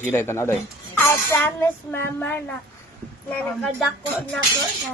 Gilay, tanaw day. I promise mama na nakadako na ko na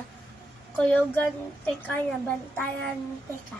kuyugan tika na bantayan tika.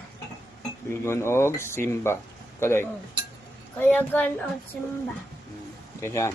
Yugon og Simba. Kaday. Kuyugan o simba. Kaya siyan.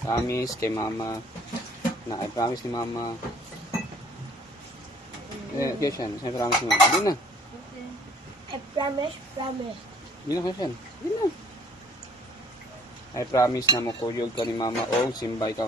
Promise kay mama. Na I promise ni mama. Kaya siyan. Saan promise ni mama? Di na. I promise. Di na kaya siyan. Di na. I promise na makuyog ka ni mama o Simba ikaw.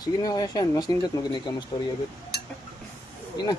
Sige na kaya siyan. Mas nindot maganig ka mas storya agad. Di na.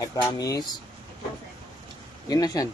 I promise. Di na siyan.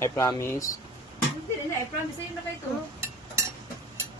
I promise. Hindi na, I promise sa'yo na kayo ito.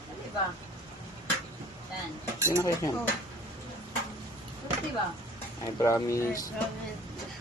Hindi ba? Yan. Di na kaya siyan. Hindi ba? I promise.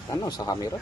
Ano sa camera?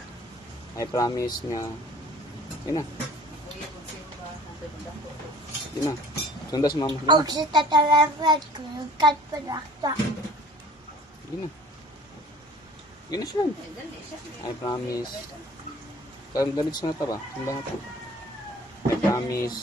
I promise nga. Di na. Di na. Sunda si mama. Di O na. si tatalafat kuyugan pinakta. Di na. Di na siyan. I promise. Dalit sa nata ba? Sunda nga po. I promise.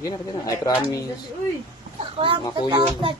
Di na. I promise. Uy! Ako ang Makuyog. tatalafat.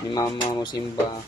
Ni mama mo Simba.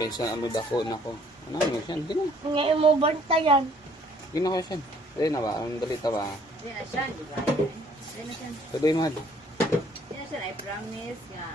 Bensa amoy dako na ko. Ano yun siyan? Di na. Ngayon mo bantayan. Di na kaya siyan. Di na ba? Ang dalita ba? Hindi na siya, di ba? Hindi na siya. Tuloy mahal. Hindi na siya, I promise nga.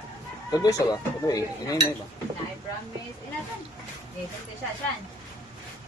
Tuloy sa ba? Tuloy. Inay ba? Na I promise. Inasan? Eh, sulti siya, Shan.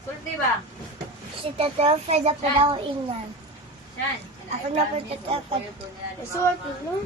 Sulti ba? Si tatalafat na pa daw ingan. Shan. Ako na po tatalafat. Sulti nun.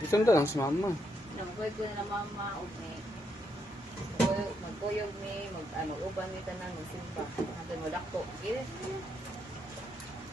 Isunda lang si mama. Nagkuhay ko na mama, okay. Magkuyog mi, uban mi tanan, magsimba. Hanggang madako.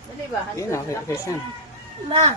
Dali ba? Di na. Kaya siyan. Ma,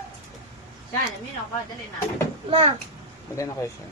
Shan, amin ako, dali na. ma, Di na kaya siyan.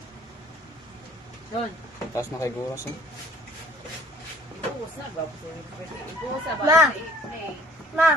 Doon. Tapos na kay Guras eh. Ibuhos na ba? Ibuhos na ba? Ma. ma.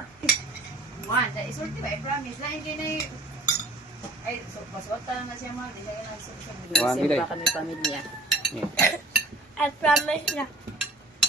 Man, isulti ba? I promise na hindi na yung... Ay, so, maswata lang na siya mga. Hindi na yun ang sulti. Wan, Bilay. kami pamilya. Yeah. I promise na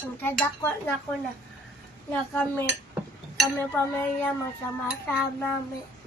nakadako na ko na kami pamilya magsama-sama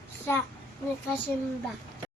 sa ni Kasimba.